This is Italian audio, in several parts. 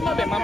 Vabbè, ma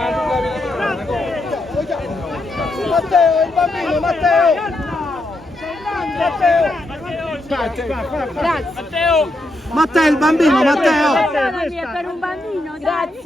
Matteo, il bambino, Matteo! Grazie. Matteo, il bambino, Matteo! Per un bambino, grazie.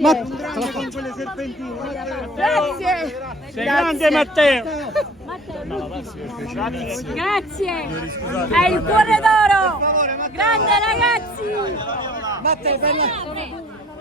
Grazie. Sei grande, Matteo! Grazie. È il cuore d'oro. Grande ragazzi.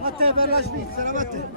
Matteo per la Svizzera, Matteo!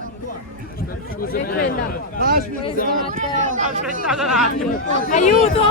La Svizzera! aspettate un attimo. aiuto.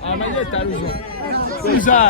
La maglietta la uso. Scusa.